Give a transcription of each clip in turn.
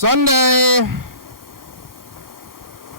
Sunday.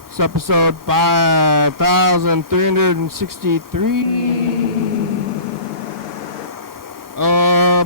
It's episode 5363.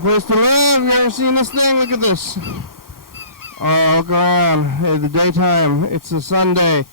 Place to live. You ever seen this thing? Look at this. Look around. It's the daytime. It's a Sunday,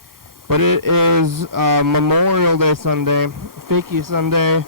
but it is Memorial Day Sunday, fakey Sunday,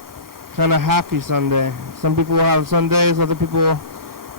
kind of happy Sunday. Some people have Sundays, other people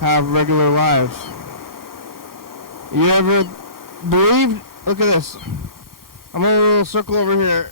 have regular lives. You ever believed? Look at this. I'm in a little circle over here.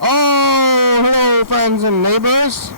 Oh, hello friends and neighbors.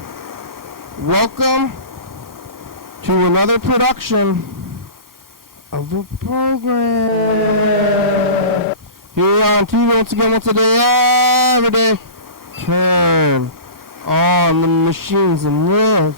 Welcome to another production of a program. Here we are on TV once again, once a day, every day. Turn on the machines and live.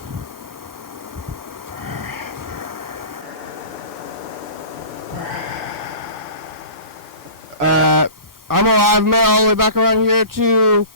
I'm alive, man, all the way back around here to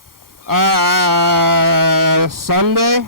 Sunday.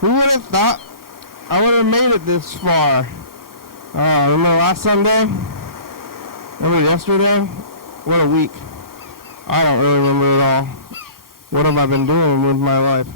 Who would have thought I would have made it this far? Remember last Sunday? Remember yesterday? What a week. I don't really remember at all. What have I been doing with my life?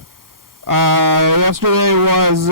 Yesterday was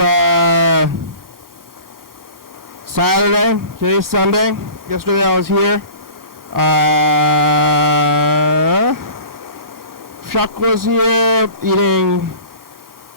Saturday. Today's Sunday. Yesterday I was here. Chuck was here eating.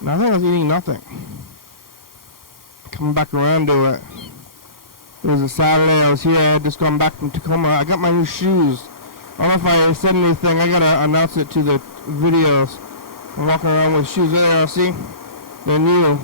I think I was eating nothing. Coming back around to it. It was a Saturday. I was here. I had just gone back from Tacoma. I got my new shoes. I don't know if I said anything. I gotta announce it to the videos. I'm walking around with shoes there. See, they're new.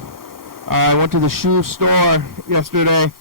I went to the shoe store yesterday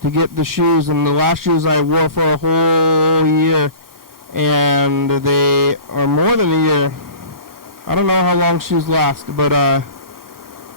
to get the shoes, and the last shoes I wore for a whole year, and they are more than a year. I don't know how long shoes last, but I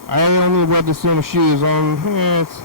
only wear the same shoes. It's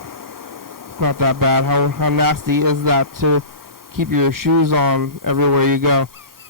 not that bad. How nasty is that to keep your shoes on everywhere you go?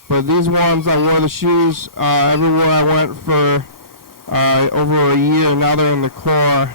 But these ones, I wore the shoes everywhere I went for over a year. Now they're in the car.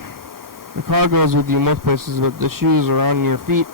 The car goes with you most places, but the shoes are on your feet.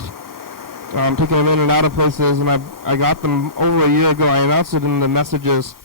I'm taking them in and out of places, and I got them over a year ago. I announced it in the messages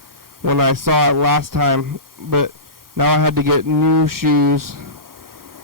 when I saw it last time, but now I had to get new shoes.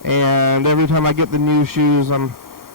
And every time I get the new shoes, I'm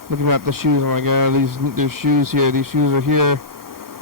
looking at the shoes. I'm like, these shoes here. These shoes are here.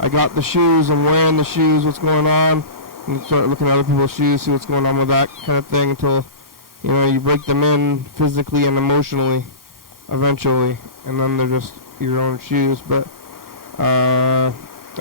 I got the shoes. I'm wearing the shoes. What's going on? And start looking at other people's shoes, see what's going on with that kind of thing until, you know, you break them in physically and emotionally eventually, and then they're just your own shoes. But I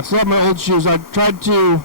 still have my old shoes. I tried to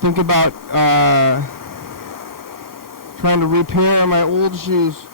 think about trying to repair my old shoes.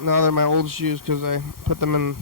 Now they're my old shoes because I put them in,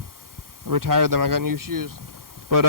retired them. I got new shoes, but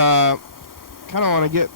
kind of want to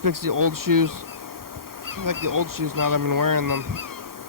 fix the old shoes. I like the old shoes now that I've been wearing them.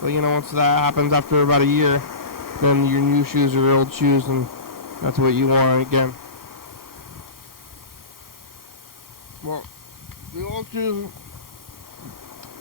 But you know, once that happens after about a year, then your new shoes are your old shoes, and that's what you want again. Well, the old shoes,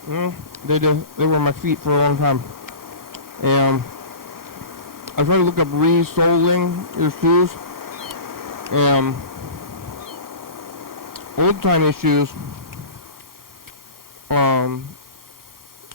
you know, they were my feet for a long time. And I tried to look up re-soling your shoes. And old-timey shoes,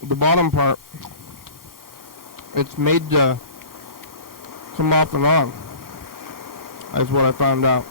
the bottom part, it's made to come off and on. That's what I found out.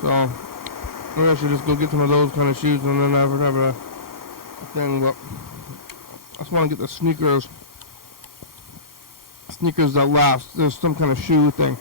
So maybe I should just go get some of those kind of shoes and then have a thing. But I just want to get the sneakers that last. There's some kind of shoe thing.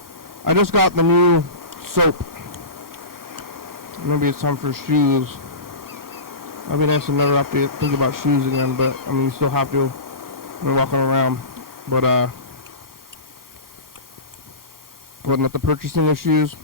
I just got the new soap. Maybe it's time for shoes. It'd be nice to never have to think about shoes again, but I mean, you still have to when you're walking around. But wasn't at the purchasing of shoes.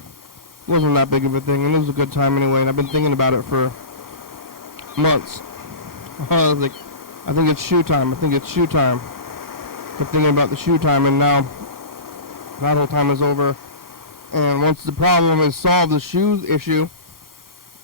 Wasn't that big of a thing, and it was a good time anyway. And I've been thinking about it for months. I was like, I think it's shoe time. Kept thinking about the shoe time, and now that whole time is over. And once the problem is solved, the shoes issue,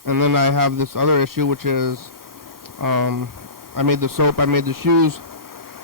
and then I have this other issue, which is I made the soap, I made the shoes,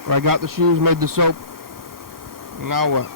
or I got the shoes, made the soap. Now what?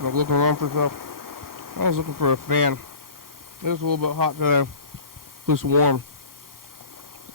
I'm looking around for stuff. I was looking for a fan. It was a little bit hot today. Just warm.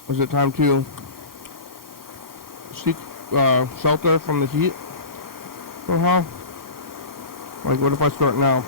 Is it time to seek shelter from the heat? Somehow? Like, what if I start now?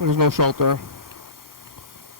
There's no shelter.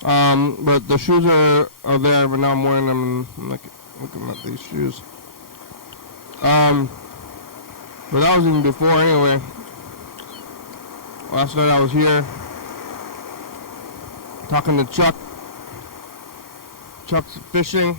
But the shoes are there, but now I'm wearing them and I'm like looking at these shoes. But that was even before anyway. Last night I was here talking to Chuck. Chuck's fishing.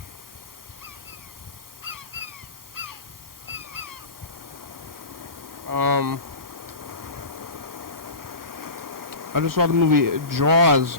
I just saw the movie Jaws.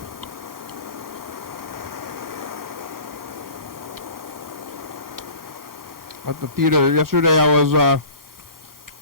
At the theater. Yesterday I was,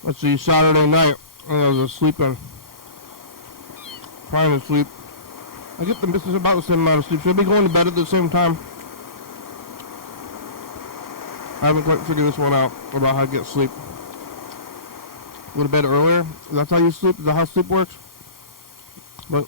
let's see, Saturday night, and I was sleeping. Trying to sleep. I get this is about the same amount of sleep. Should I be going to bed at the same time? I haven't quite figured this one out about how to get sleep. Go to bed earlier? That's how you sleep? Is that how sleep works? But,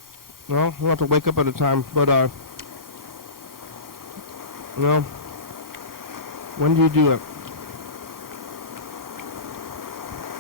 no, you don't have to wake up at a time. But, when do you do it?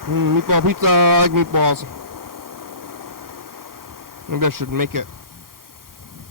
Meatball pizza, I like meatballs. Maybe I should make it.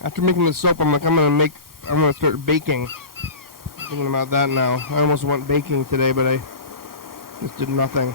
After making the soap, I'm gonna start baking. Thinking about that now. I almost went baking today, but I just did nothing.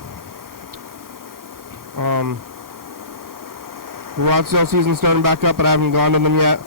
Garage sale season's starting back up, but I haven't gone to them yet.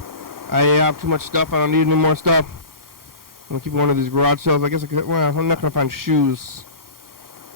I have too much stuff. I don't need any more stuff. I'm gonna keep going to these garage sales. I guess I'm not gonna find shoes.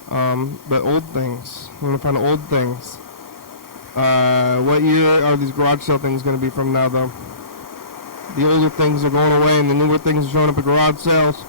But old things. I'm gonna find old things. What year are these garage sale things gonna be from now, though? The older things are going away, and the newer things are showing up at garage sales.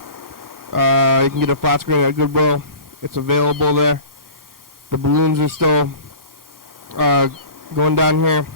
You can get a flat screen at Goodwill. It's available there. The balloons are still going down here.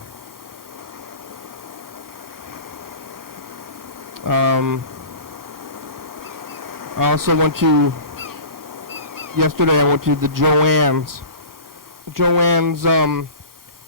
I also went to. Yesterday I went to the Joann's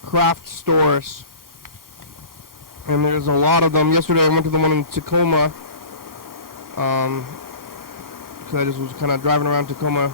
craft stores, and there's a lot of them. Yesterday I went to the one in Tacoma, because I just was kind of driving around Tacoma,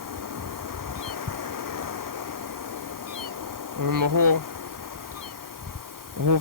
and the whole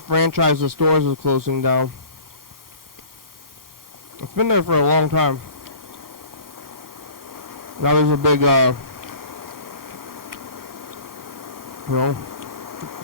franchise of stores is closing down. It's been there for a long time. Now there's a big,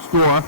store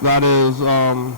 that is going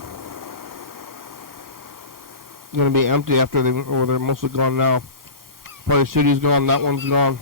to be empty after they're mostly gone now. Party City's gone, that one's gone.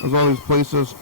There's all these places.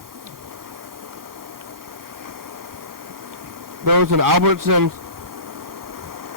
There was an Albertsons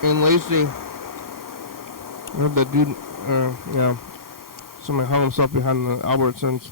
in Lacey. I heard that dude, somebody hung himself behind the Albertsons.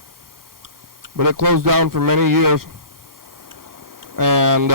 But it closed down for many years. And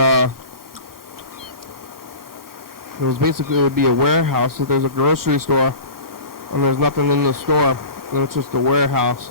it would be a warehouse. So there's a grocery store and there's nothing in the store. And it's just a warehouse.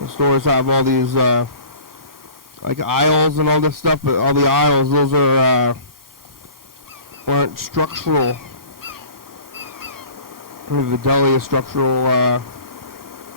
The stores have all these like aisles and all this stuff, but all the aisles, those aren't structural. Maybe the deli is structural.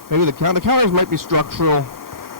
Maybe the counters might be structural.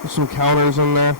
There's some counters in there,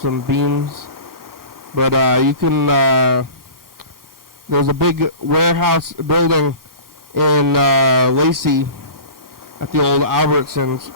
some beams. But you can, there's a big warehouse building in Lacey at the old Albertsons,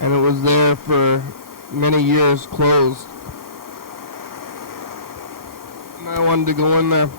and it was there for many years closed. And I wanted to go in there.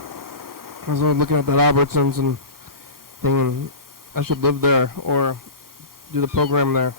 I was looking at that Albertsons and thinking I should live there or do the program there.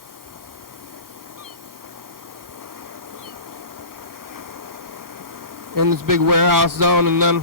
In this big warehouse zone, and then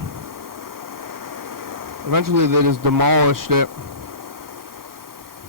eventually they just demolished it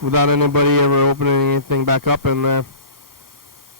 without anybody ever opening anything back up in there.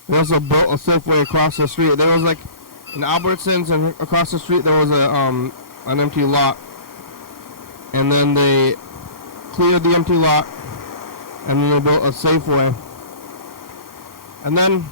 They also built a Safeway across the street. There was like an Albertsons, and across the street there was an empty lot. and then they cleared the empty lot, and then they built a Safeway. And then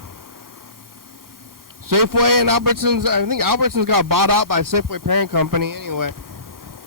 Safeway and Albertsons, I think Albertsons got bought out by Safeway parent company anyway,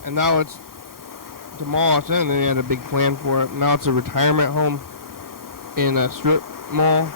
and now it's demolished, and they had a big plan for it. Now it's a retirement home in a strip mall.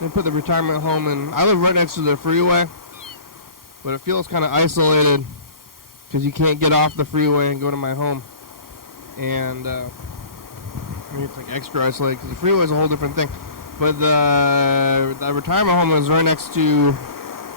They put the retirement home in. I live right next to the freeway, but it feels kind of isolated because you can't get off the freeway and go to my home. And I mean, it's like extra isolated because the freeway is a whole different thing. But the retirement home is right next to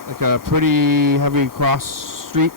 like a pretty heavy cross street,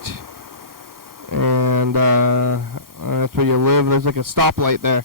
and that's where you live. There's like a stoplight there.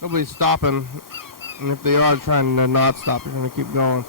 Nobody's stopping, and if they are trying to not stop, you're going to keep going.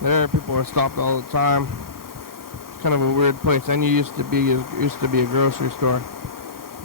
There, people are stopped all the time. It's kind of a weird place. And it used to be a grocery store,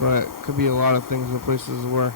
but it could be a lot of things the places were.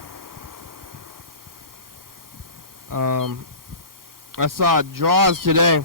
I saw Jaws today,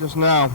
just now. I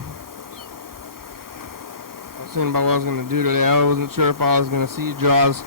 was thinking about what I was going to do today. I wasn't sure if I was going to see Jaws,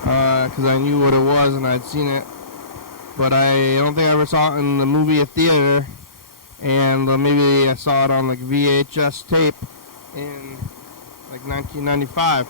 because I knew what it was and I'd seen it. But I don't think I ever saw it in the movie theater, and maybe I saw it on like VHS tape in like 1995.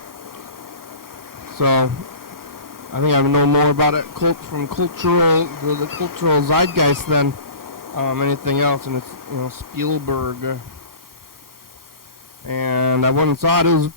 So I think I know more about it from the cultural zeitgeist than anything else, and it's Spielberg. And I went and saw it. It was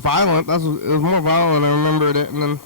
violent. It was more violent than I remembered it, and then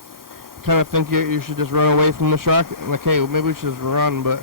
kind of think you should just run away from the shark. Like, hey, well, maybe we should just run, but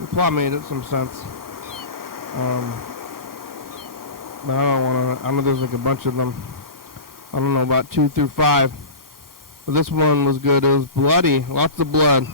the plot made it some sense. But I don't want to. I know there's like a bunch of them. I don't know, about 2 through 5. But this one was good. It was bloody, lots of blood.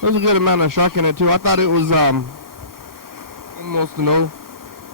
There's a good amount of shark in it too. I thought it was almost no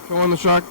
showing the shark.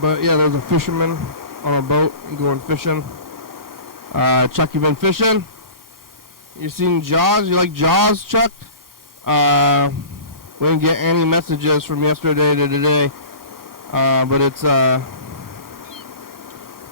But yeah, there's a fisherman on a boat going fishing. Chuck, you been fishing? You seen Jaws? You like Jaws, Chuck? We didn't get any messages from yesterday to today. But it's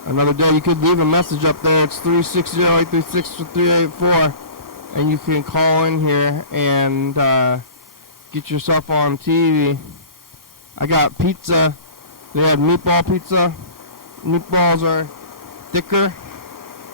another day. You could leave a message up there. It's 360-836-384. And you can call in here and get yourself on TV. I got pizza. They had meatball pizza. Meatballs are thicker.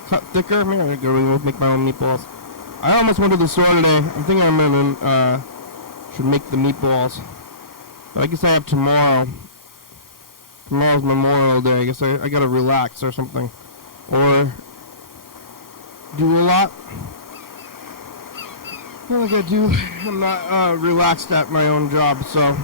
Cut thicker. Maybe I'm going to make my own meatballs. I almost went to the store today. I'm thinking I'm going to should make the meatballs. But I guess I have tomorrow. Tomorrow's Memorial Day. I guess I got to relax or something. Or do a lot. I feel like I do. I'm not relaxed at my own job, so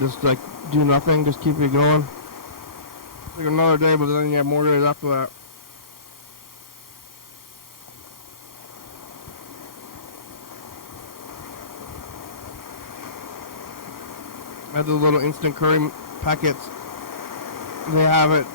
just like do nothing, just keep it going. Like another day, but then you have more days after that. I had the little instant curry packets. They have it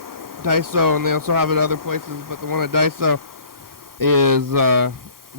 Daiso, and they also have it other places, but the one at Daiso is the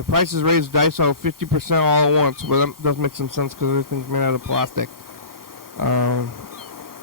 price is raised Daiso 50% all at once, but that does make some sense because everything's made out of plastic.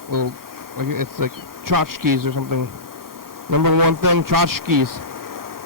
Little, like it's like tchotchkes or something. Number one thing, tchotchkes.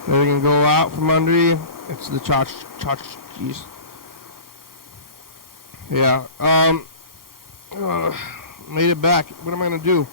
They can go out from under you. It's the tchotchkes. Yeah. Made it back. What am I gonna do?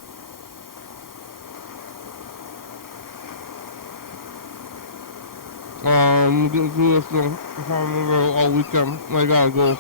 I'm gonna do this thing. I'm gonna go all weekend. I gotta go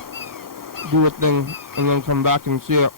do a thing and then come back and see it.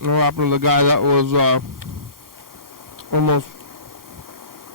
What happened to the guy that was almost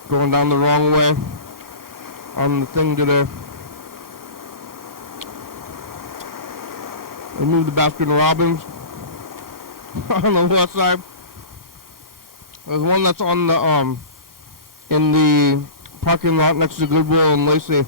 going down the wrong way on the thing today? They moved the Baskin Robbins on the left side. There's one that's on the in the parking lot next to Goodwill and Lacey,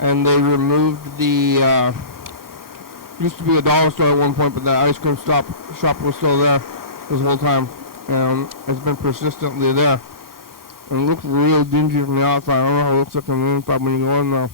and they removed the used to be a dollar store at one point, but the ice cream shop was still there this whole time, and it's been persistently there. And it looks real dingy from the outside. I don't know how it looks like from the inside when you go in there.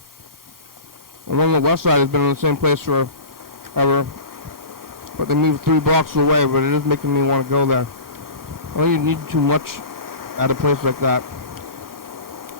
And on the west side, it's been in the same place forever, but they moved 3 blocks away. But it is making me want to go there. Well, you need too much at a place like that.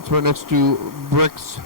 It's right next to Bricks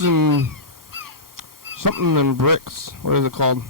and something in Bricks. What is it called?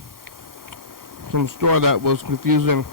Some store that was confusing.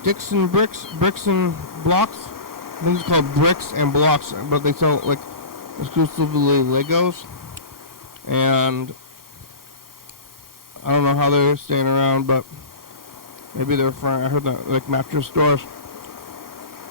Sticks and Bricks and Blocks. I think it's called Bricks and Blocks, but they sell like exclusively Legos. And I don't know how they're staying around, but maybe they're front. I heard that like mattress stores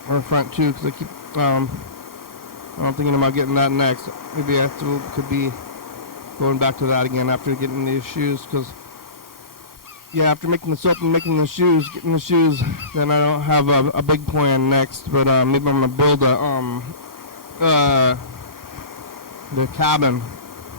are front too, because I keep I'm thinking about getting that next. Maybe I could be going back to that again after getting these shoes, because yeah, after making the soap and making the shoes, getting the shoes, then I don't have a big plan next. But maybe I'm gonna build the cabin.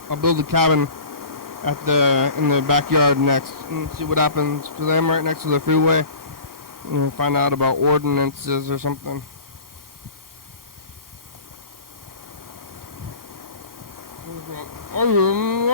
I'll build a cabin in the backyard next and see what happens, because I'm right next to the freeway. And find out about ordinances or something. I don't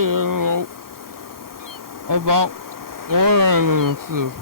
know about ordinances.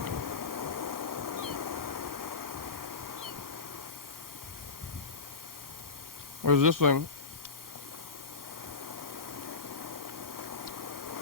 Where's this thing?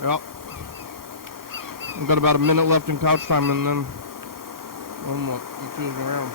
Yep. I've got about a minute left in couch time, and then I'm choosing around.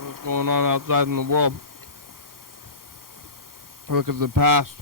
What's going on outside in the world? Look at the past.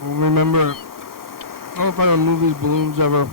Well, remember, I don't know if I don't move these balloons ever.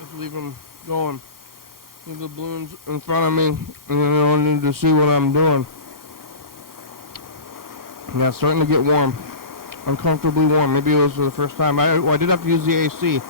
Just leave them going. Leave the balloons in front of me, and then I don't need to see what I'm doing. Yeah, it's starting to get warm. Uncomfortably warm. Maybe it was for the first time. I did have to use the AC.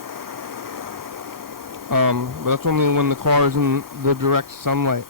But that's only when the car is in the direct sunlight.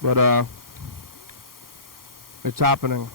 But it's happening.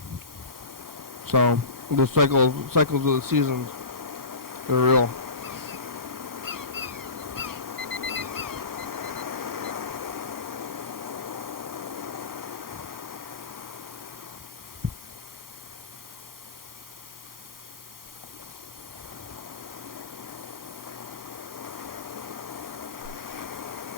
So the cycles of the seasons, they're real.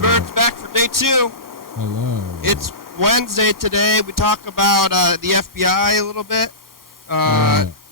Bird's back for day 2. Hello. It's Wednesday today. We talk about the FBI a little bit.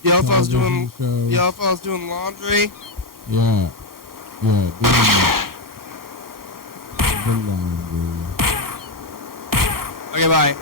Yellow fella's doing laundry. Yeah. Doing the laundry. Okay, bye.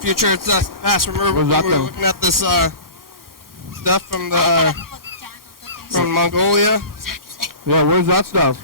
Future, it's us. Past. Remember when we were looking at this stuff from Mongolia? Yeah, where's that stuff?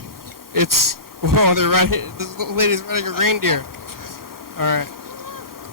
It's they're riding. This little lady's riding a reindeer. All right,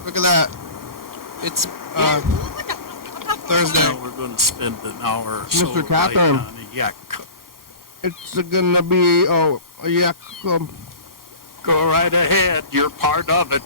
look at that. It's Thursday. Now we're going to spend an hour or so Mr. Catherine. on a yak. It's gonna be a yak. Go right ahead. You're part of it.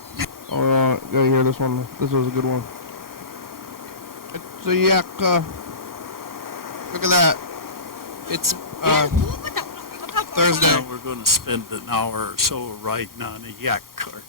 Oh, gotta hear this one. This was a good one. It's a yak. Look at that. It's Thursday. Now we're going to spend an hour or so riding on a yak cart.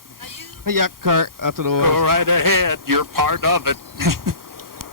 A yak cart. That's what it was. Go right ahead. You're part of it.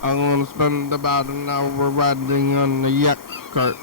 I'm gonna spend about an hour riding on the yak cart.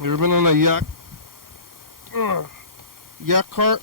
You ever been on a yak cart?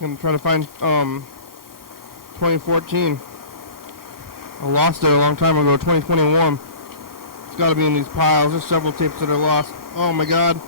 I'm trying to find 2014. I lost it a long time ago. 2021. It's got to be in these piles. There's several tapes that are lost. Oh my God.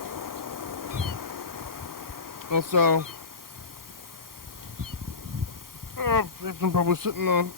Also, I'm probably sitting on.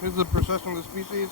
Here's the procession of the species.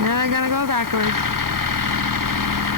Now I gotta go backwards.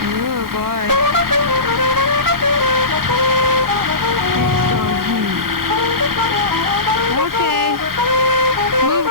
Oh boy. Okay. Move.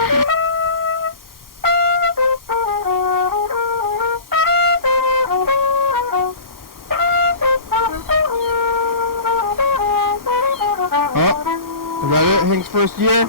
first year?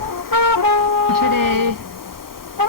Today. Oh,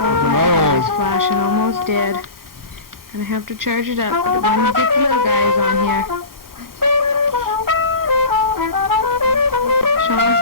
the battery's flashing, almost dead. And I have to charge it up, but when you get the little guys on here. Sean's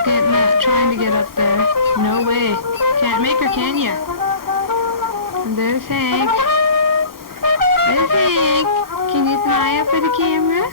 trying to get up there. No way. Can't make her, can ya? And there's Hank. There's Hank. Can you smile for the camera?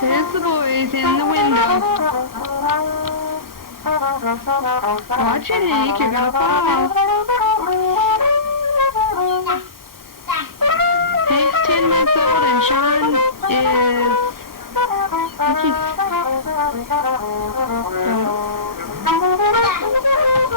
There's the boys in the window. Watch it, Hank, you're gonna fall. Hank's 10 months old and Sean is... I think he's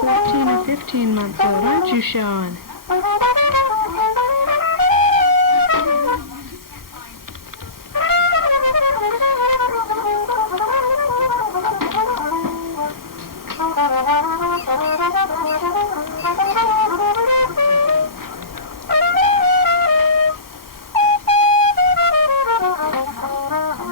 14 or 15 months old, aren't you, Sean?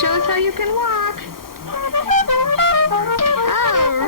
Show us how you can walk.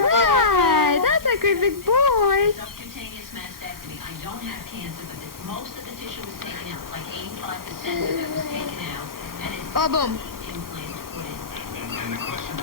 Alright, that's a great big boy. Subcutaneous mastectomy. I don't have cancer, but most of the tissue was taken out. Like 85% of it was taken out. And it's Oh, boom. implants put in. And the question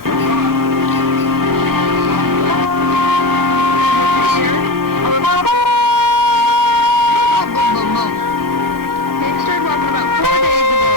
Hank started walking about 4 days ago.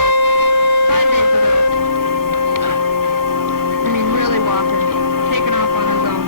5 days ago. I mean, really walking. Taking off on his own.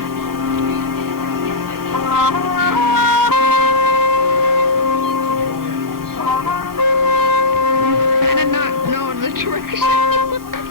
Kind of not knowing the direction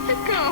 to go.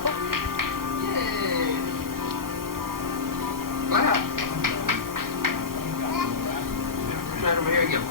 Right over here again.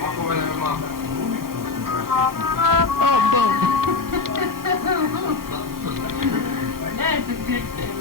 Walk over there, Mom. Oh, boom. That's a good thing.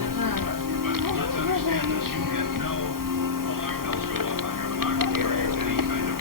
Let's understand this. You get no alarm bells go off on your alarm or any kind of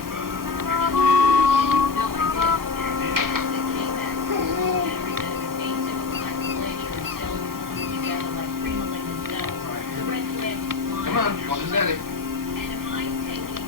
Come on, walk to Daddy.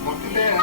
Walk to Dad.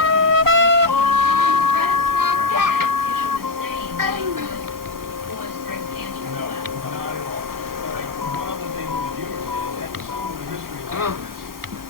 Come on.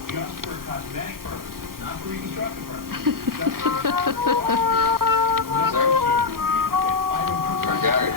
just for cosmetic purposes, not for reconstructive purposes. Sorry, Gary.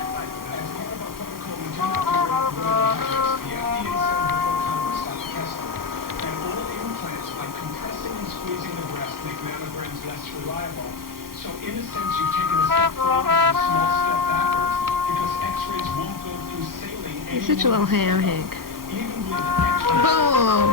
So in a sense, you've taken a step forward and a small step backwards because X-rays won't go through saline. He's such a little ham, Hank. Even with X-rays. Boom.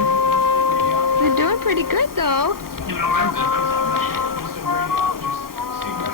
You're doing pretty good, though. You know, I'm good.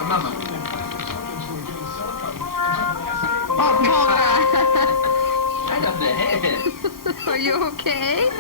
Mama. Oh, boy. I got the head. Are you okay?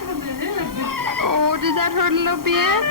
Oh, does that hurt a little bit?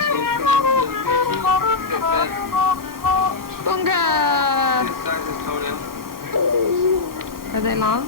Bunga! Are they long?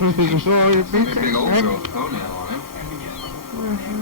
Big old girl toenail on him.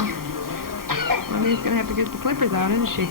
Well, he's gonna have to get the clippers out, isn't she?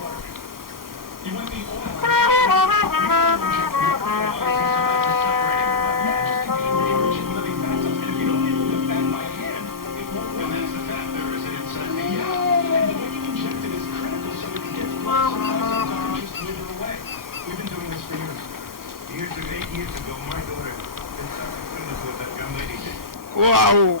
Wow.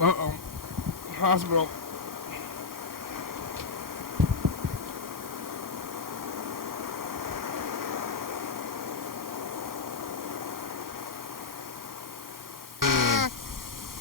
Uh-oh. Hospital.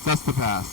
That's the past.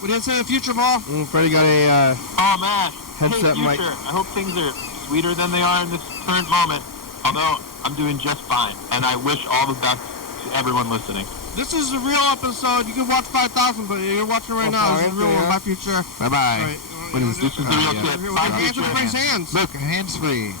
What did you say in the future, Paul? Freddie got a Oh man, headset hey, mic. future. I hope things are sweeter than they are in this current moment. Although I'm doing just fine, and I wish all the best to everyone listening. This is a real episode. You can watch 5,000, but you're watching right now. This is a real one. Bye, future. Bye bye. Right. What is This is the real tip. Bye, Hands future. with Frank's hands. Look, hands free.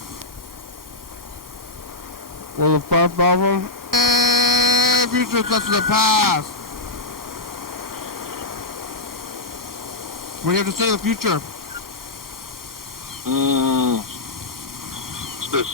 Well, the 5,000. Future, that's the past. What do you have to say in the future? It's the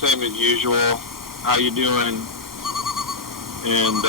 same as usual. How you doing? And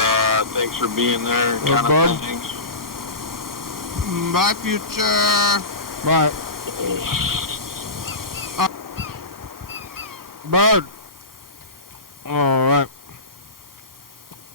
thanks for being there. Kind bud. of things. Bye, future. Bye. Bird. All right.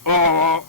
Oh,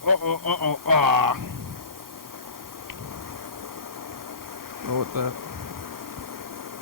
what that?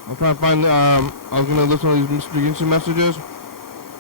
I'm trying to find. I was gonna listen to these Mr. Ginsu messages,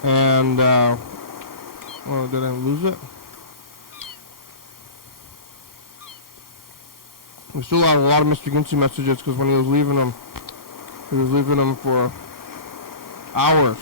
and well, did I lose it? We still have a lot of Mr. Ginsu messages because when he was leaving them for hours.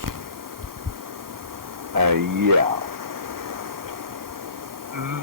Yeah.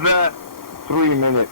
That 3 minutes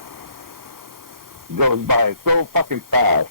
goes by so fucking fast.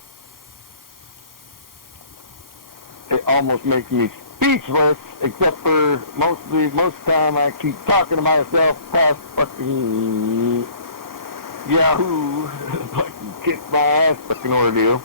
It almost makes me speechless, except for most time I keep talking to myself past fucking Yahoo, fucking kick my ass fucking ordeal.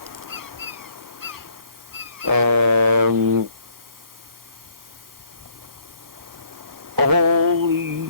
Holy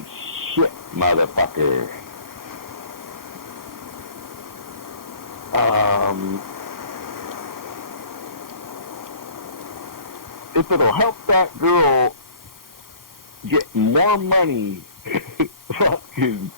shit, motherfucker. If it'll help that girl get more money, fucking,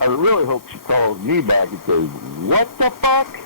I really hope she calls me back and says, what the fuck?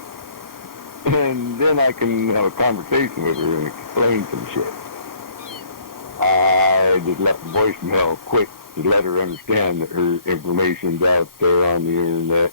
And then I can have a conversation with her and explain some shit. I just left a voicemail quick to let her understand that her information's out there on the internet.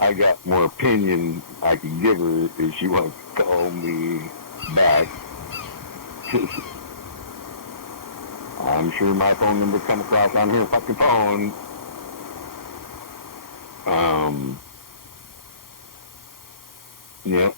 I got more opinion I could give her if she wants to call me back. I'm sure my phone number come across on her fucking phone. Yep.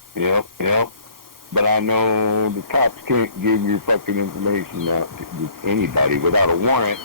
But I know the cops can't give your fucking information out to anybody without a warrant.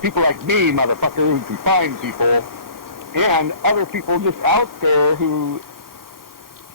People like me, motherfucker, who can find people, and other people just out there who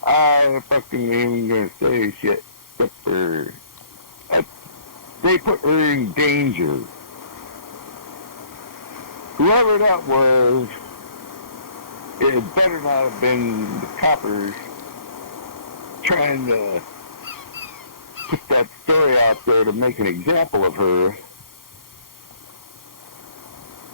I fucking ain't gonna say shit, except for they put her in danger. Whoever that was, it had better not have been the coppers trying to put that story out there to make an example of her.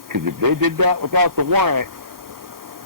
Because if they did that without the warrant,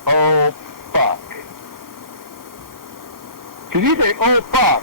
oh fuck. Can you say, oh fuck?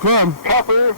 Come. Copper?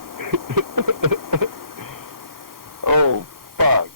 Oh fuck.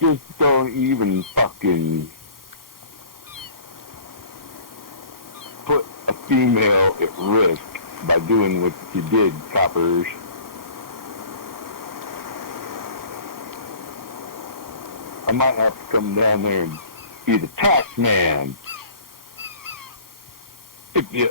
Just don't even fucking put a female at risk by doing what you did, coppers. I might have to come down there and be the tax man Yeah.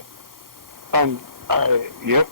Yep.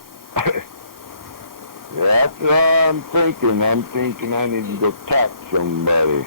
That's what I'm thinking. I'm thinking I need to go tax somebody.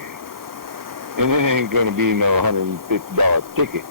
And it ain't gonna be no $150 ticket.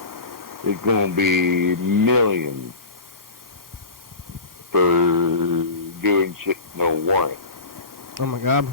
It's gonna be millions for doing shit no warrant. Oh my God.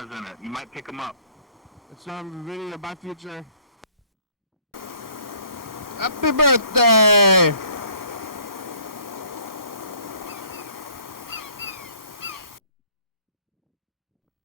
In it. You might pick them up. It's on video. Bye, future. Happy birthday!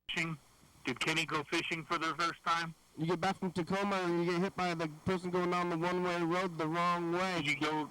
Fishing? Did Kenny go fishing for the first time? You get back from Tacoma and you get hit by the person going down the one-way road the wrong way. Did you go?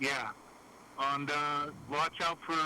Yeah. And watch out for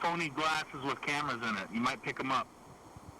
phony glasses with cameras in it. You might pick them up.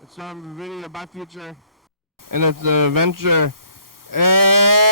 It's on video. Bye, future. And it's the Venture. Hey,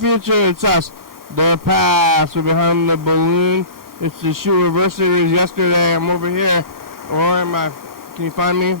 future, it's us. The past. We're behind the balloon. It's the shoe reversing yesterday. I'm over here. Or am I? Can you find me?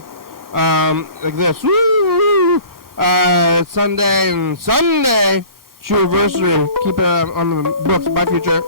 Like this. Woo! It's Sunday and Sunday. Shoe anniversary. Keep it on the books. Bye, future.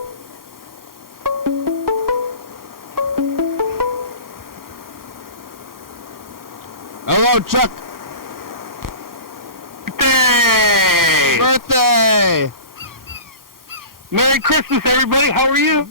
Hello, Chuck. Birthday! Birthday! Merry Christmas, everybody. How are you?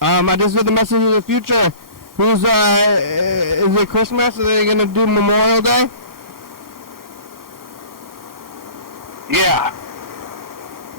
I just did the message of the future. Who's, is it Christmas? Are they gonna do Memorial Day? Yeah.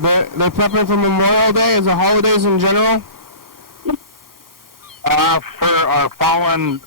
They're prepping for Memorial Day as a holidays in general? For our fallen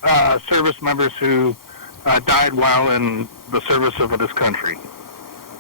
service members who died while in the service of this country.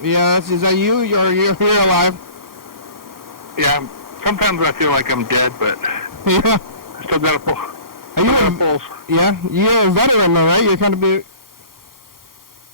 Yeah, is that you? You're alive. Yeah, sometimes I feel like I'm dead, but Yeah. I still got a pulse. Yeah, you're a veteran though, right? You're kind of be...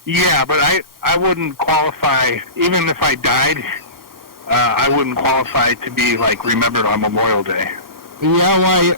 Yeah, but I wouldn't qualify, even if I died, I wouldn't qualify to be, like, remembered on Memorial Day. Yeah, why?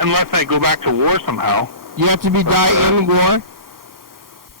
Unless I go back to war somehow. You have to be die in war?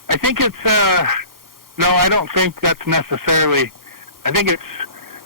I think it's, no, I don't think that's necessarily, I think it's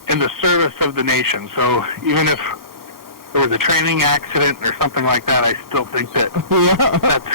in the service of the nation. So even if there was a training accident or something like that, I still think that that's,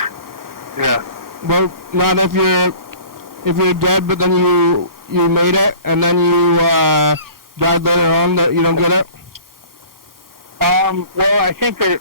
yeah. Well, not if you're dead, but then you made it, and then you died later on, that you don't get it? Well, I think that,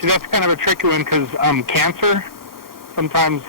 see, that's kind of a tricky one, because cancer, sometimes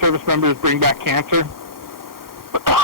service members bring back cancer.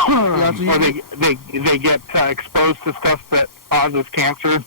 Or they get exposed to stuff that causes cancer.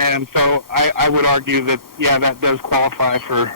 And so I would argue that, yeah, that does qualify for,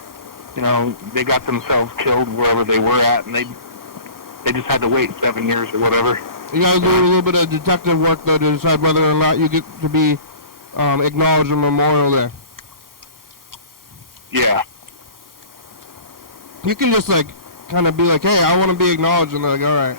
you know, they got themselves killed wherever they were at, and they just had to wait 7 years or whatever. You gotta do a little bit of detective work, though, to decide whether or not you get to be acknowledged on Memorial Day. Yeah. You can just, like, kind of be like, hey, I want to be acknowledged, and they're like, all right.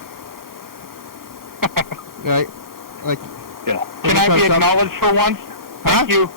Like, yeah. Can I be acknowledged for once? Thank you.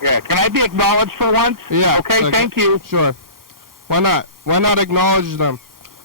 Yeah, can I be acknowledged for once? Yeah. Okay, like, thank you. Sure. Why not? Why not acknowledge them?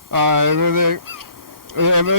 They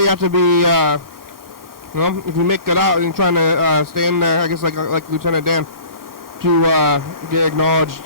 have to be, well, if you make it out and you're trying to stay in there, I guess like Lieutenant Dan, to get acknowledged.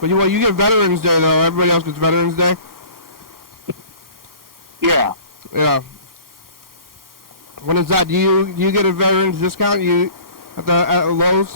But you get Veterans Day, though. Everybody else gets Veterans Day. Yeah. Yeah. When is that? Do you get a veterans discount? You at Lowe's?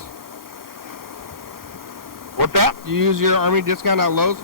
What's that? You use your Army discount at Lowe's?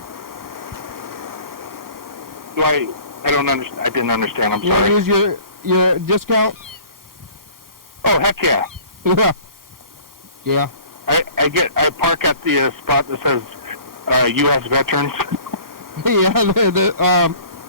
I don't understand. I didn't understand. I'm sorry. You use your discount? Oh, heck yeah. Yeah. Yeah. I park at the spot that says U.S. Veterans. Yeah,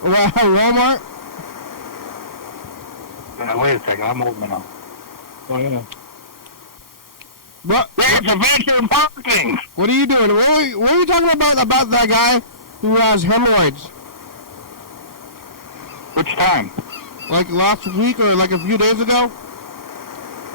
Walmart? Wait a second, I'm old now. Oh, yeah. What? There's a vacuum parking! What are you doing? What are you talking about that guy who has hemorrhoids? Which time? Like last week or like a few days ago?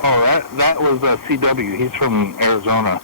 Oh, that was CW. He's from Arizona.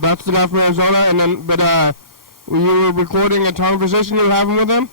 That's the guy from Arizona, and then, but you were recording a conversation you were having with him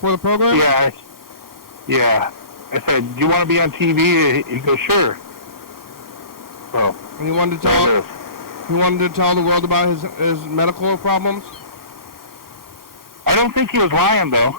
for the program? Yeah. I said, do you want to be on TV? He goes, sure. So, and you wanted to tell the world about his medical problems? I don't think he was lying, though.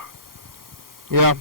Yeah.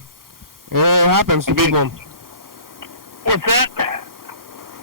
It happens to people. What's that?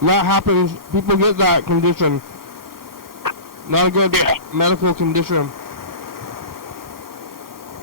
That happens. People get that condition. Not a good medical condition.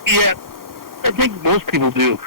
Yeah. I think most people do.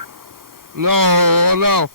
No.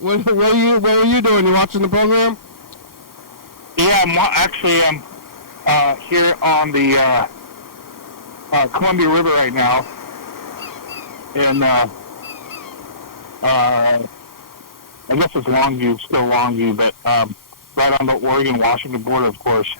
What are you doing? You watching the program? Yeah, I'm here on the Columbia River right now. And I guess it's Longview, still Longview, but right on the Oregon-Washington border, of course.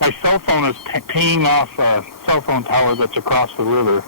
My cell phone is pinging off a cell phone tower that's across the river.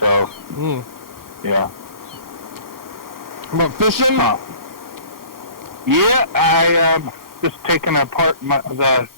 So, yeah. About fishing? Yeah, I just taken apart the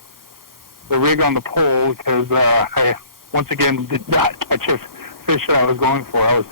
rig on the pole because I once again did not catch a fish that I was going for. I was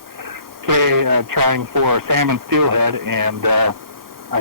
today trying for a salmon steelhead, and I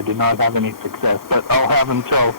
did not have any success. But I'll have until,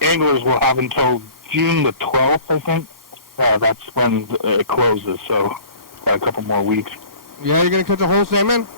anglers will have until June the 12th, I think. That's when it closes, so got a couple more weeks. Yeah, you're going to catch a whole salmon?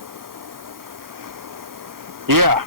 Yeah.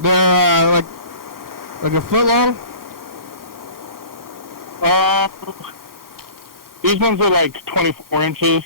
They're like a foot long? These ones are like 24 inches.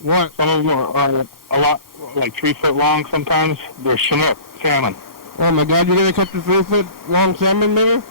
What? Some of them are a lot, like 3 foot long sometimes. They're Chinook salmon. Oh my God, you're going to catch a 3 foot long salmon, maybe?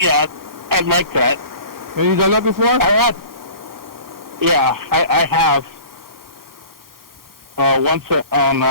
Yeah, I'd like that. Have you done that before? I have. Once on,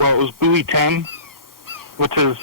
it was Buoy 10, which is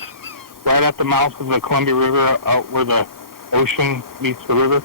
right at the mouth of the Columbia River, out where the ocean meets the river.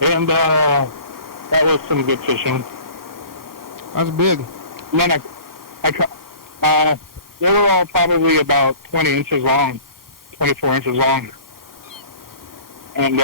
And that was some good fishing. That's big. And then they were all probably about 20 inches long, 24 inches long. And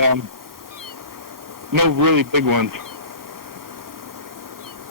no really big ones.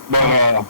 But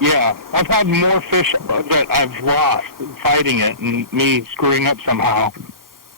yeah, I've had more fish that I've lost fighting it and me screwing up somehow,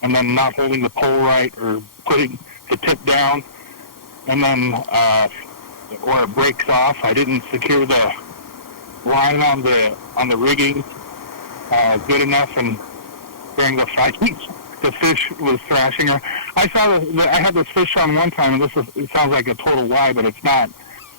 and then not holding the pole right or putting the tip down, and then or it breaks off. I didn't secure the line on the rigging good enough, and during the fighting, the fish was thrashing her. I had this fish on one time, and it sounds like a total lie, but it's not.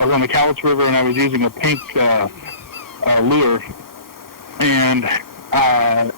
I was on the Cowlitz River, and I was using a pink lure, and I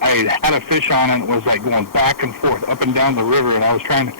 had a fish on, and it was like going back and forth, up and down the river, and I was trying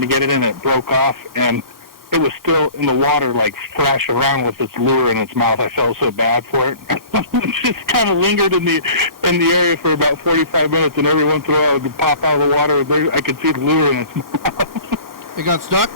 to get it in, and it broke off, and it was still in the water, like thrash around with its lure in its mouth. I felt so bad for it. It just kind of lingered in the area for about 45 minutes, and every once in a while it would pop out of the water, and I could see the lure in its mouth. It got stuck?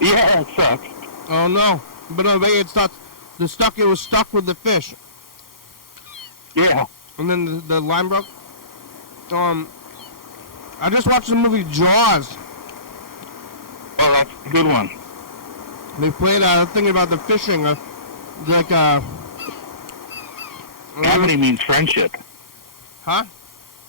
Yeah, it sucked. Oh no! But it stuck. It was stuck with the fish. Yeah. And then the line broke. I just watched the movie Jaws. Oh, that's a good one. They played a thing about the fishing, Amity means friendship. Huh?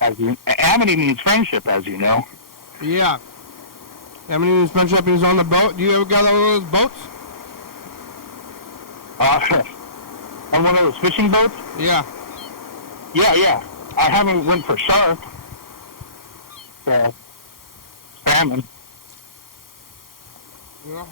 Amity means friendship, as you know. Yeah. Amity means friendship. He's on the boat. Do you ever got on one of those boats? On one of those fishing boats? Yeah. Yeah. I haven't went for shark. Salmon. Yeah.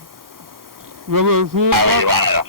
Really? I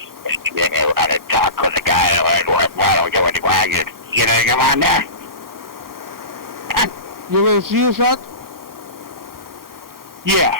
want to talk with the guy. Why don't we go in the wagon? You know, come on there. You ever see a shark? Yeah.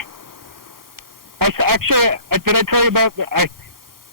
Actually, did I tell you about I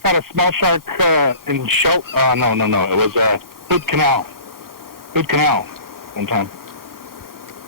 had a small shark in Shell? No. It was Hood Canal. Hood Canal one time.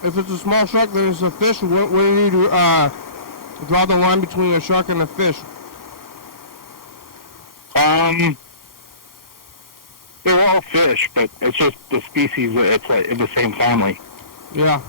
If it's a small shark, then it's a fish. Where do you draw the line between a shark and a fish? They're all fish, but it's just the species. It's in the same family. Yeah.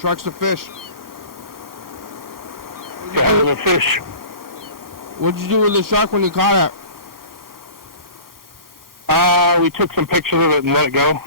Shark's a fish. Yeah, the fish. What'd you do with the shark when you caught We took some pictures of it and let it go.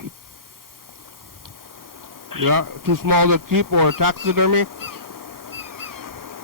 it? Yeah. Too small to keep or taxidermy?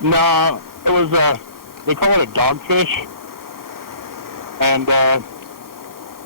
No, it was they call it a dogfish, and they're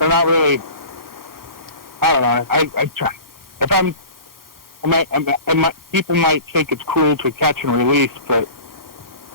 not really. I don't know. I try. If people might think it's cool to catch and release, but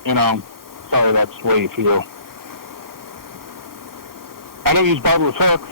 sorry, that's the way you feel. I don't use barbless hooks,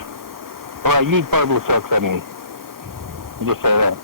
or I use barbless hooks. I mean, I'll just say that.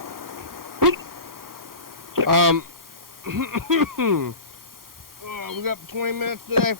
We got 20 minutes today.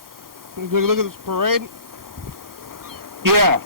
Can we take a look at this parade? Yeah.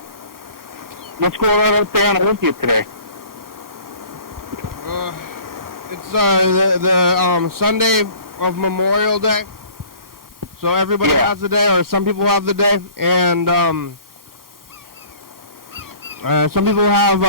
What's going on out there on Olympia today? It's the Sunday of Memorial Day. So everybody has the day, or some people have the day, and some people have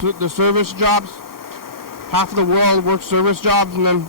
the service jobs. Half of the world works service jobs, and then,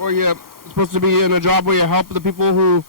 or you're supposed to be in a job where you help the people who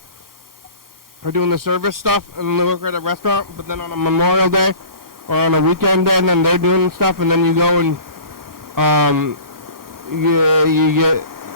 are doing the service stuff, and they work at a restaurant. But then on a Memorial Day or on a weekend day, and then they're doing stuff, and then you go and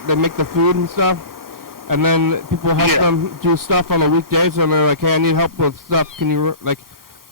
they make the food and stuff, and then people help them do stuff on the weekdays, and they're like, hey, I need help with stuff. Can you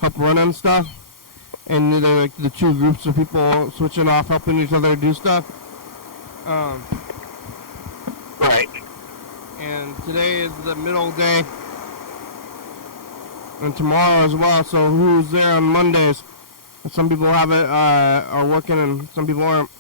help run and stuff? And they're like the two groups of people switching off, helping each other do stuff. Right. And today is the middle day, and tomorrow as well. So who's there on Mondays? Some people have it, are working, and some people aren't.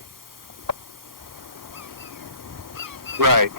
Right.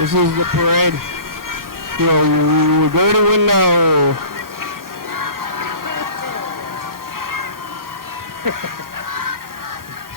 This is the parade. You dirty window.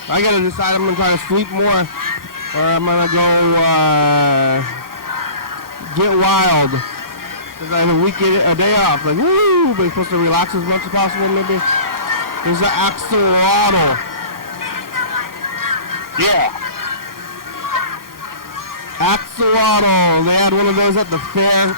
I gotta decide I'm gonna try to sleep more, or I'm gonna go get wild. Cause I have a day off, like woo, but you're supposed to relax as much as possible. Maybe there's an axolotl. Yeah. Axolotl. They had one of those at the fair.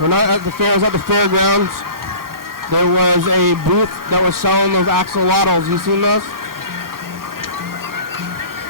Well, not at the fair. It was at the fairgrounds. There was a booth that was selling those axolotls. You seen those?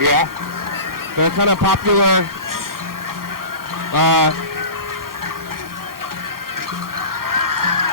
Yeah. They're kind of popular.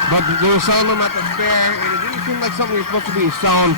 But they were selling them at the fair, and it didn't seem like something you're supposed to be selling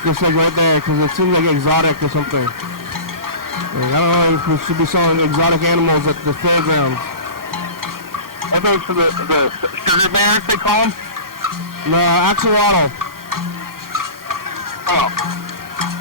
just like right there, because it seemed like exotic or something. Like, I don't know if we should be selling exotic animals at the fairgrounds. Are those for the sugar bears, they call them? No, axolotl. Oh.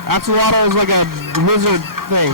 Axolotl is like a lizard thing.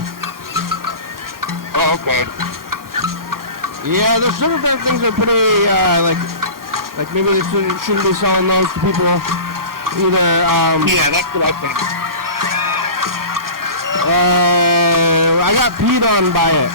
Oh, okay. Yeah, the sugar bear things are pretty, like maybe they shouldn't be selling those to people either, Yeah, that's what I think. I got peed on by it.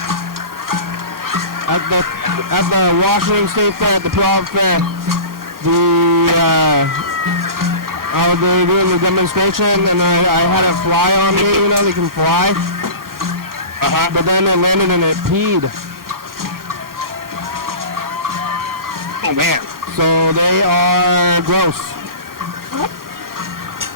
At the Washington State Fair, at the Pro Fair, they were doing the demonstration, and I had it fly on me, they can fly. But then it landed and it peed. Oh, man. So they are gross.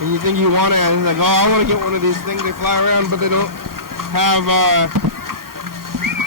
And you think you want it, and it's like, oh, I want to get one of these things. They fly around, but they don't have,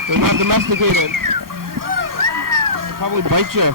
they're not domesticated. They'll probably bite you.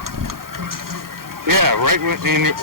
Yeah, right in your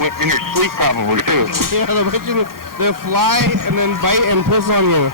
sleep probably, too. Yeah, they'll bite you. They'll fly and then bite and piss on you.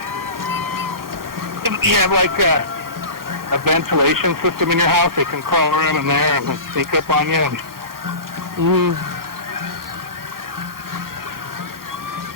You have like a ventilation system in your house. They can crawl around in there and sneak up on you.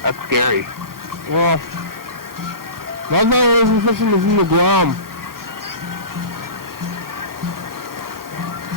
That's scary. Well, that's not what I'm fishing is in the ground.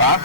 Huh?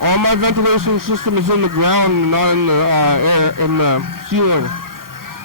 All my ventilation system is in the ground, not in the air, in the ceiling,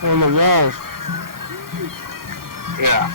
or in the walls. Yeah.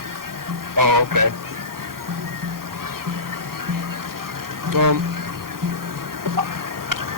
Oh, okay.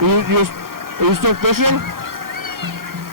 Are you still fishing?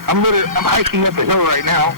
I'm hiking up the hill right now.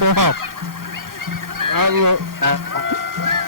Wow.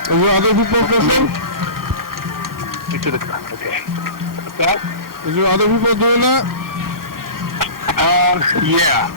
Is there other people fishing? Into the car. Okay. What's that? Is there other people doing that? Yeah.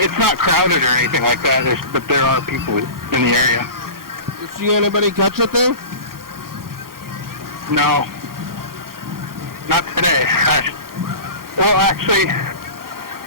It's not crowded or anything like that, but there are people in the area. You see anybody catch a thing? No. Not today. Well, actually,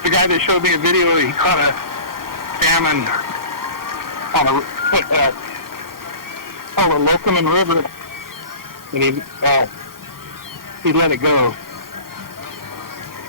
the guy that showed me a video, he caught a salmon on the Locoman River, and he let it go.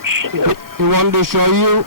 Shit. He wanted to show you.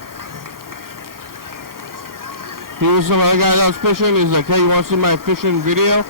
He was some other guy that was fishing. He's like, hey, you want to see my fishing video?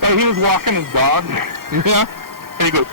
Hey, he was walking his dog. Yeah. And he goes,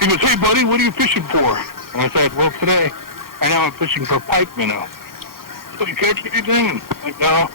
hey, buddy, what are you fishing for? And I said, well, today, I know I'm fishing for pike minnow. So you catch anything? And I'm like, no,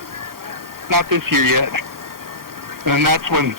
not this year yet. And that's when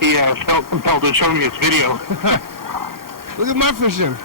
he felt compelled to show me his video. Look at my fishing.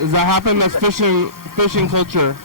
Is that happening? That's fishing culture.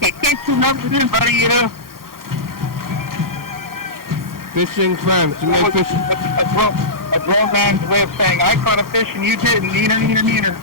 Hey, thanks for rubbing it in, buddy, you know. Fishing friends. You make fish. A grown man's way of saying, I caught a fish and you didn't. Neener.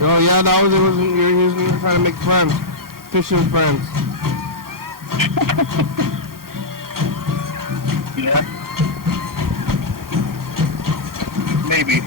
Oh yeah, that was it. You're using it trying to make friends. Fishing friends. Yeah. Maybe.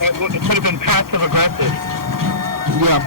It could have been passive aggressive. Yeah.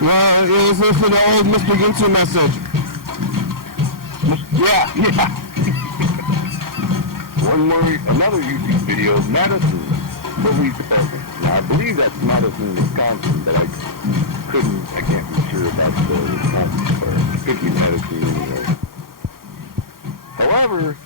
Well, it was listening to the old Mr. Ginsu message. Yeah. Another YouTube video of Madison Police Department. Now, I believe that's Madison, Wisconsin, but I can't be sure about the Wisconsin part. It could be Madison anyway. However,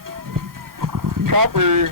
copper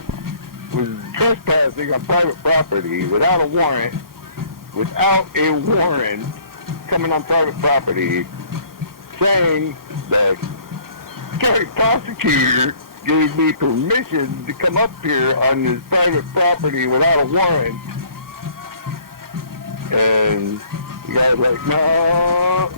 was trespassing on private property without a warrant, coming on private property, saying that county prosecutor gave me permission to come up here on his private property without a warrant. And the guy's like, no,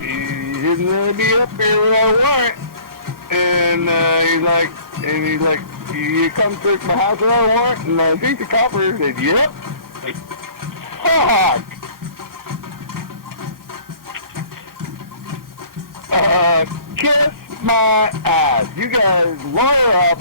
you shouldn't really be up here without a warrant. And he's like, you come search my house without a warrant? And I think the copper said, yep. Like, fuck! Kiss my ass. You guys lawyer up,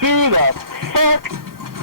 sue the fuck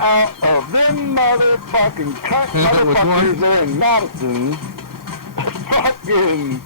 out of them motherfucking cunt motherfuckers there in Madison. Fucking,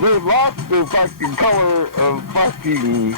they've lost their fucking color of fucking,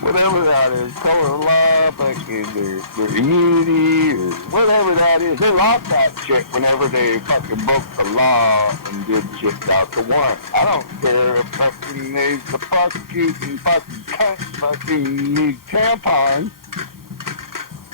whatever that is, color of law, fucking their immunity, or whatever that is. They lost that shit whenever they fucking broke the law and did shit without the warrant. I don't care if fucking the prosecuting fucking cunt fucking need tampons,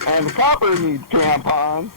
and the copper needs tampons.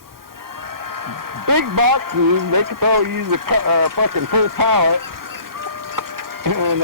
Big boxes, they could probably use a fucking full pallet. And,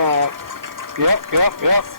Yep.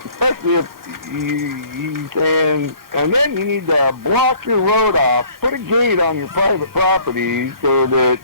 Especially if you can, and then you need to block your road off, put a gate on your private property so that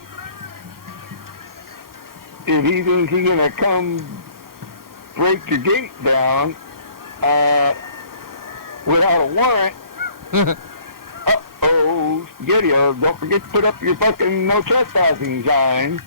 if he thinks he's gonna come break your gate down without a warrant, spaghetti-o, don't forget to put up your fucking no trespassing sign.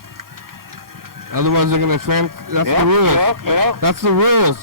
Otherwise they're gonna that's the rules. Yep. That's the rules.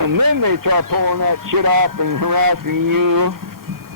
And then they start pulling that shit off and harassing you.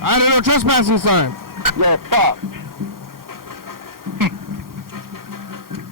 I had a no trespassing sign. They're fucked.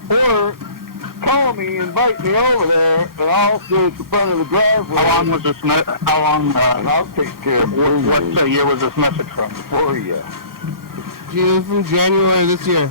Or call me, invite me over there, and I'll sit at the front of the driveway. How long was this and I'll take care of it. What year was this message from? For you. From January this year.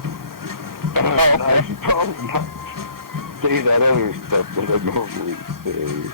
Probably not. say that other stuff that I normally say.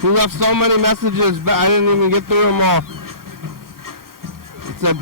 He left so many messages, but I didn't even get through them all. It said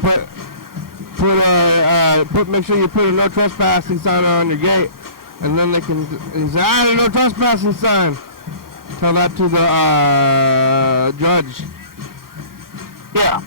make sure you put a no trespassing sign on your gate, and then they can. He said, no trespassing sign. Tell that to the judge. Yeah.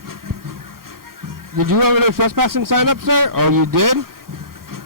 Did you have a no trespassing sign up, sir? Oh, you did?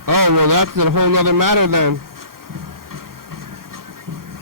Oh, well, that's a whole nother matter then.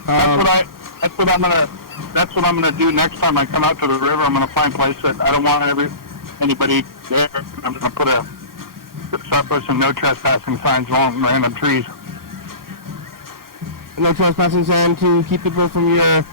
That's what I'm gonna do next time I come out to the river. I'm gonna find a place that I don't want anybody there. I'm gonna start putting some no trespassing signs along random trees. No trespassing sign to keep people from your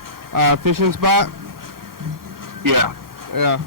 fishing spot? Yeah. Yeah.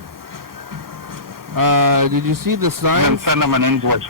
Did you see the sign? And then send them an invoice.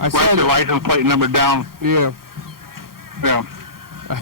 Write the license plate number down. Yeah. Yeah.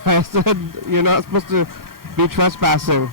I said you're not supposed to be trespassing.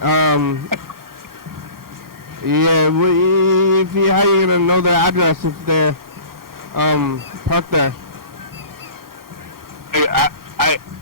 Yeah, how are you gonna know their address if they're parked there?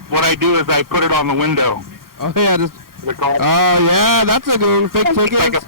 What I do is I put it on the window. Oh yeah, yeah, that's a good one. Fake tickets.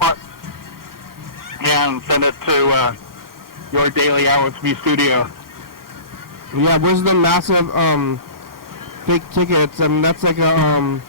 Yeah, and send it to your Daily Hours Studio. Yeah, where's the massive fake tickets? I mean, that's like a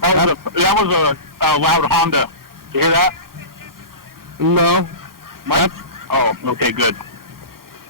That was a loud Honda. You hear that? No. Oh, okay, good.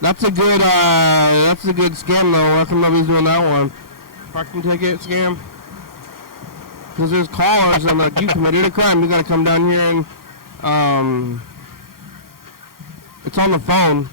That's a good scam though. How come nobody's doing that one? Parking ticket scam? Because there's callers and like, you committed a crime. You gotta come down here and it's on the phone,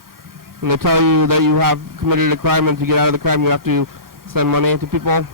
and they tell you that you have committed a crime, and to get out of the crime, you have to send money to people.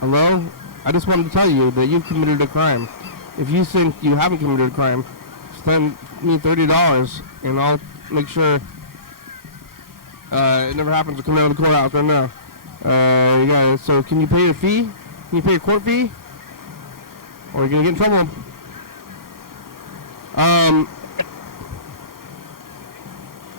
Hello? I just wanted to tell you that you've committed a crime. If you think you haven't committed a crime, send me $30, and I'll make sure it never happens to come out of the courthouse right now. Yeah, so can you pay a fee? Can you pay a court fee? Or you're gonna get in trouble.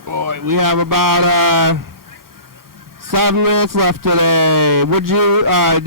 Boy, we have about 7 minutes left today. Did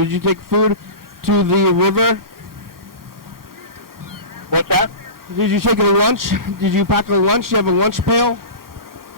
you take food to the river? What's that? Did you take a lunch? Did you pack a lunch? You have a lunch pail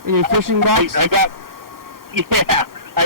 in your fishing box? I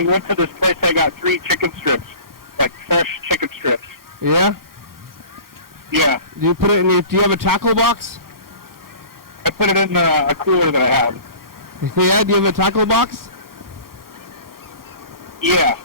went to this place, I got 3 chicken strips, like fresh chicken strips. Yeah? Yeah. Do you put it in do you have a tackle box? I put it in a cooler that I have. Yeah, do you have a tackle box? Yeah.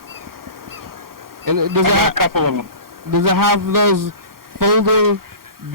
And I got a couple of them. Does it have those folding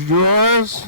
drawers?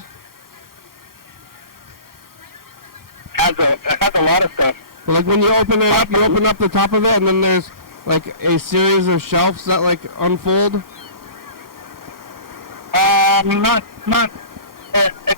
It has a lot of stuff. Like when you open it up, you open up the top of it, and then there's like a series of shelves that like unfold. It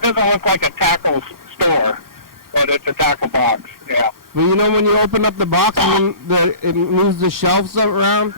doesn't look like a tackle store, but it's a tackle box. Yeah. But you know when you open up the box and then it moves the shelves around?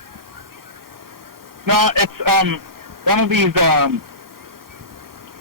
No, it's one of these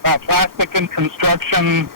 plastic and construction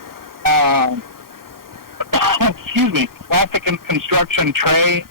plastic and construction tray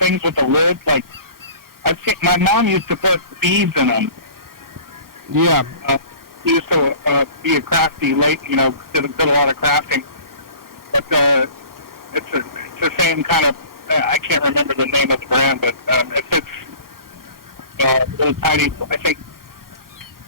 things with the lid. Like I've seen, my mom used to put beads in them. Yeah. She used to be a crafty did a lot of crafting. But it's the same kind of. I can't remember the name of the brand, but it's little tiny, I think,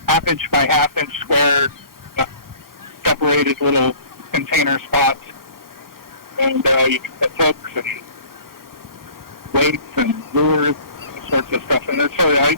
1/2 inch by 1/2 inch square separated little container spots, and you can put hooks and weights and lures, all sorts of stuff. And so I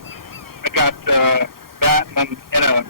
got that, and then in a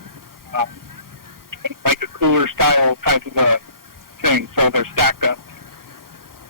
like a cooler style type of a thing, so they're stacked up.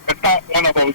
It's not one of those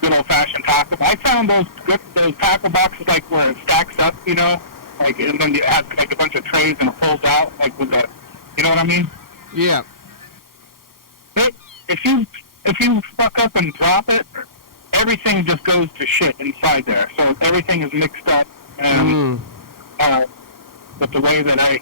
good old-fashioned tackle. I found those tackle boxes like where it stacks up, like, and then you have like a bunch of trays and it pulls out, like with the, you know what I mean? Yeah. If you fuck up and drop it, everything just goes to shit inside there. So everything is mixed up, and with the way that I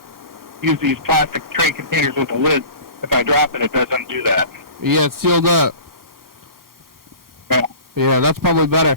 use these plastic tray containers with the lid, if I drop it, it doesn't do that. Yeah, it's sealed up. Yeah. Yeah, that's probably better.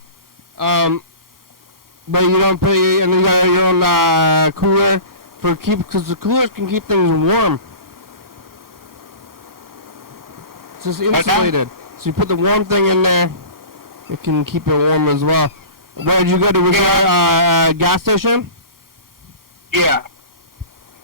But you don't put and you got your own cooler because the coolers can keep things warm. It's just insulated. So you put the warm thing in there, it can keep it warm as well. Where did you go to? Was there a gas station? Yeah.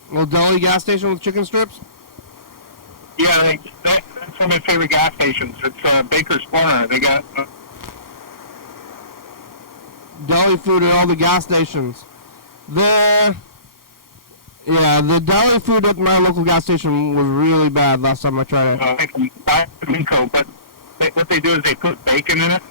Little deli gas station with chicken strips? Yeah, that's one of my favorite gas stations. It's Baker's Corner. They got deli food at all the gas stations. The deli food at my local gas station was really bad last time I tried it. But what they do is they put bacon in it.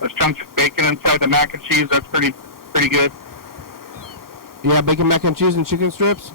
There's chunks of bacon inside the mac and cheese. That's pretty good. Yeah, bacon, mac and cheese, and chicken strips?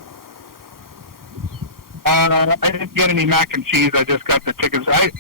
I didn't get any mac and cheese. I just got the chickens. I'm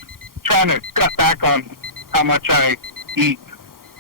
trying to cut back on how much I eat.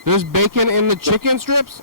There's bacon in the chicken strips?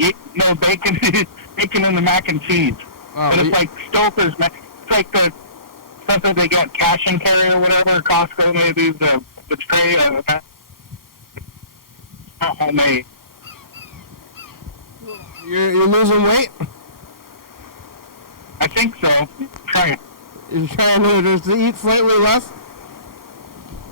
No, bacon bacon in the mac and cheese. Oh, and it's like Stouffer's. It's like the stuff that they got cash and carry or whatever. Costco maybe the tray. Not homemade. You're losing weight? I think so. Try it. You're trying to just eat slightly less?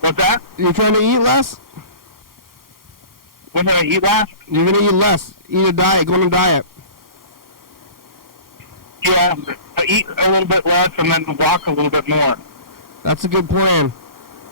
What's that? You're trying to eat less? When did I eat last? You're going to eat less. Eat a diet. Go on a diet. Yeah, I eat a little bit less and then walk a little bit more. That's a good plan.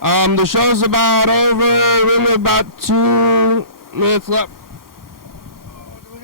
The show's about over. We have about 2 minutes left.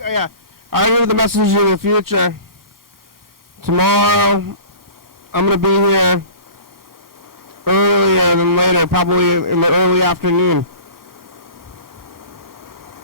Yeah. I remember the message in the future. Tomorrow, I'm going to be here earlier than later, probably in the early afternoon.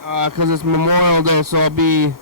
Because it's Memorial Day, so I'll be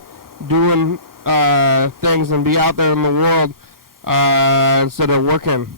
doing things and be out there in the world instead of working.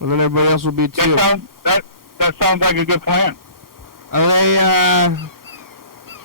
And then everybody else will be too. That sounds like a good plan. Are they,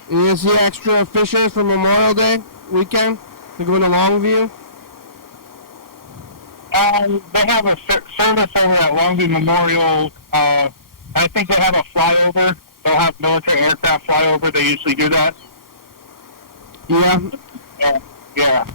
you gonna see extra fishers for Memorial Day weekend? They're going to Longview? They have a service over at Longview Memorial. I think they have a flyover. They'll have military aircraft flyover. They usually do that. Yeah. Yeah.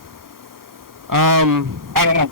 I don't know.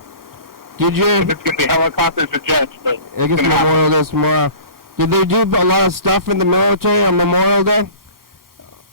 Did you? If it's going to be helicopters or jets, but I guess Memorial Day is tomorrow. Did they do a lot of stuff in the military on Memorial Day?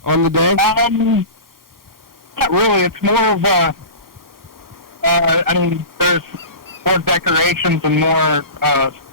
On the day? Not really. It's more of I mean, there's more decorations and more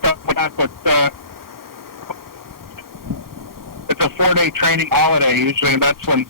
stuff like that, but it's a 4-day training holiday usually, and that's when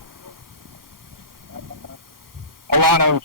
a lot of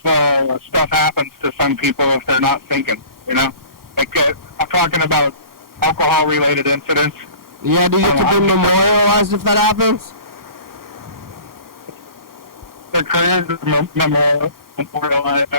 stuff happens to some people if they're not thinking, you know? Like, I'm talking about alcohol-related incidents. Yeah, do you get to be memorialized if that happens? Their careers are memorialized.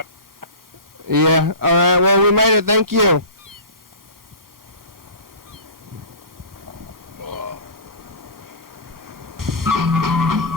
Yeah, alright, well, we made it, thank you.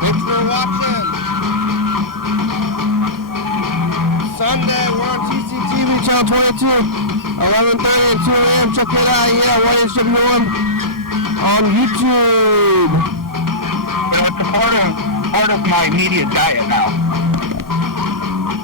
Thanks for watching. Sunday, we're on TCTV Channel 22, 11:30 and 2 a.m. Check it out, yeah, YDHWM on YouTube. It's a part of my media diet now.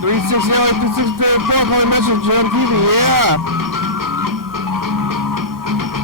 360 364, calling message on TV, yeah.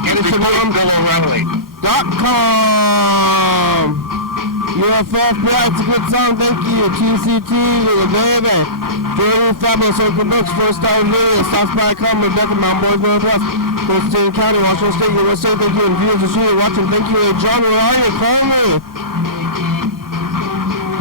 YDHWM.com. UFO, it's a good song, thank you. TCT, baby. Jordan Fabulous, Open Books, 4-star video, Southby.com, Rebecca, Mount Boys, Northwest, Thurston County, Washington State, USA, thank you. And viewers of you watching, thank you. Hey, John, where are you? Call me.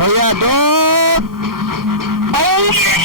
Oh, yeah, dog. Oh, yeah.